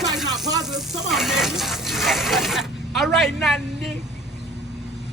talking about positive. Come on, man. All right, now, nigga.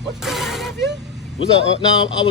What you doing, nephew? What's up? No, I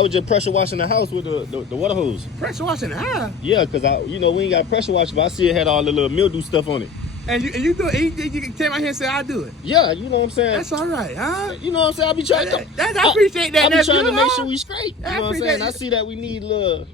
was just pressure washing the house with the water hose. Pressure washing the house? Yeah, cause we ain't got pressure wash, but I see it had all the little mildew stuff on it. And you do it, you came out here and say, I'll do it. Yeah, you know what I'm saying? That's all right, huh? You know what I'm saying? I be trying to... I appreciate that, I be nephew, trying to make huh? sure we straight. You know what I'm saying? I see that we need little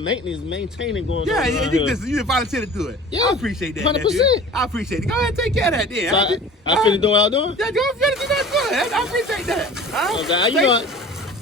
maintaining going on. Yeah, here. you volunteer to do it. Yeah, I appreciate that, 100%. nephew. I appreciate it. Go ahead and take care of that then. So I finna do what I'm doing? Yeah, go finish it. That's good. I appreciate that. Huh? Okay, you know...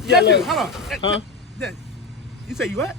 Nephew, hold on. Huh? You say you what?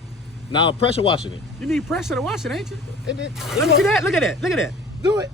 Now pressure washing it. You need pressure to wash it, ain't you? And then, Look at that. Look at that. Look at that. Do it.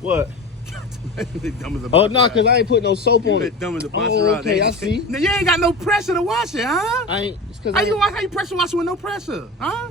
What? Dumb as a Oh, no, because I ain't put no soap on it. Dumb as a Oh, okay, I see. Now, you ain't got no pressure to wash it, huh? I ain't... How you pressure wash it with no pressure, huh?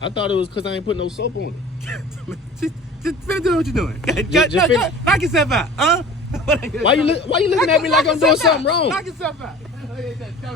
I thought it was because I ain't put no soap on it. just finish doing what you're doing. Knock yourself out, huh? Why you looking at me like I'm doing something wrong? Knock yourself out.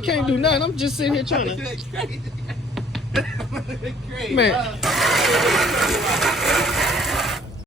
Can't do nothing. I'm just sitting here trying to... Crazy. Man.